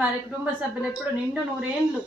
వారి కుటుంబ సభ్యులు ఎప్పుడు నిండు నూరేండ్లు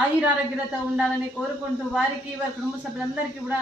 ఆయురారోగ్యతతో ఉండాలని కోరుకుంటూ వారికి వారి కుటుంబ సభ్యులందరికీ కూడా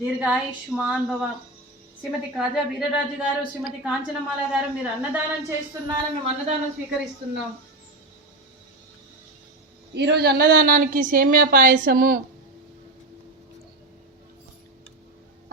దీర్ఘ ఆయుష్మాన్ భవ. శ్రీమతి కాజా వీరరాజు గారు, శ్రీమతి కాంచనమాల గారు, మీరు అన్నదానం చేస్తున్నారు, మేము అన్నదానం స్వీకరిస్తున్నాం. ఈరోజు అన్నదానానికి సేమియా పాయసము,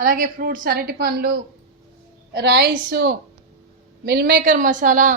అలాగే ఫ్రూట్స్, అరటి పండ్లు, రైసు, మిల్ మేకర్ మసాలా,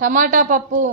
టమాటా పప్పు,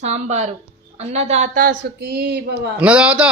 సాంబారు. అన్నదాత సుఖీ భవ. అన్నదాత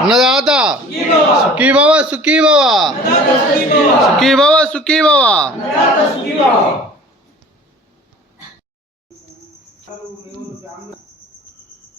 అన్నదాత సుఖీ భవ, సుఖీ భవ, సుఖీ భవ, సుఖీ భవ.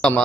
అమ్మా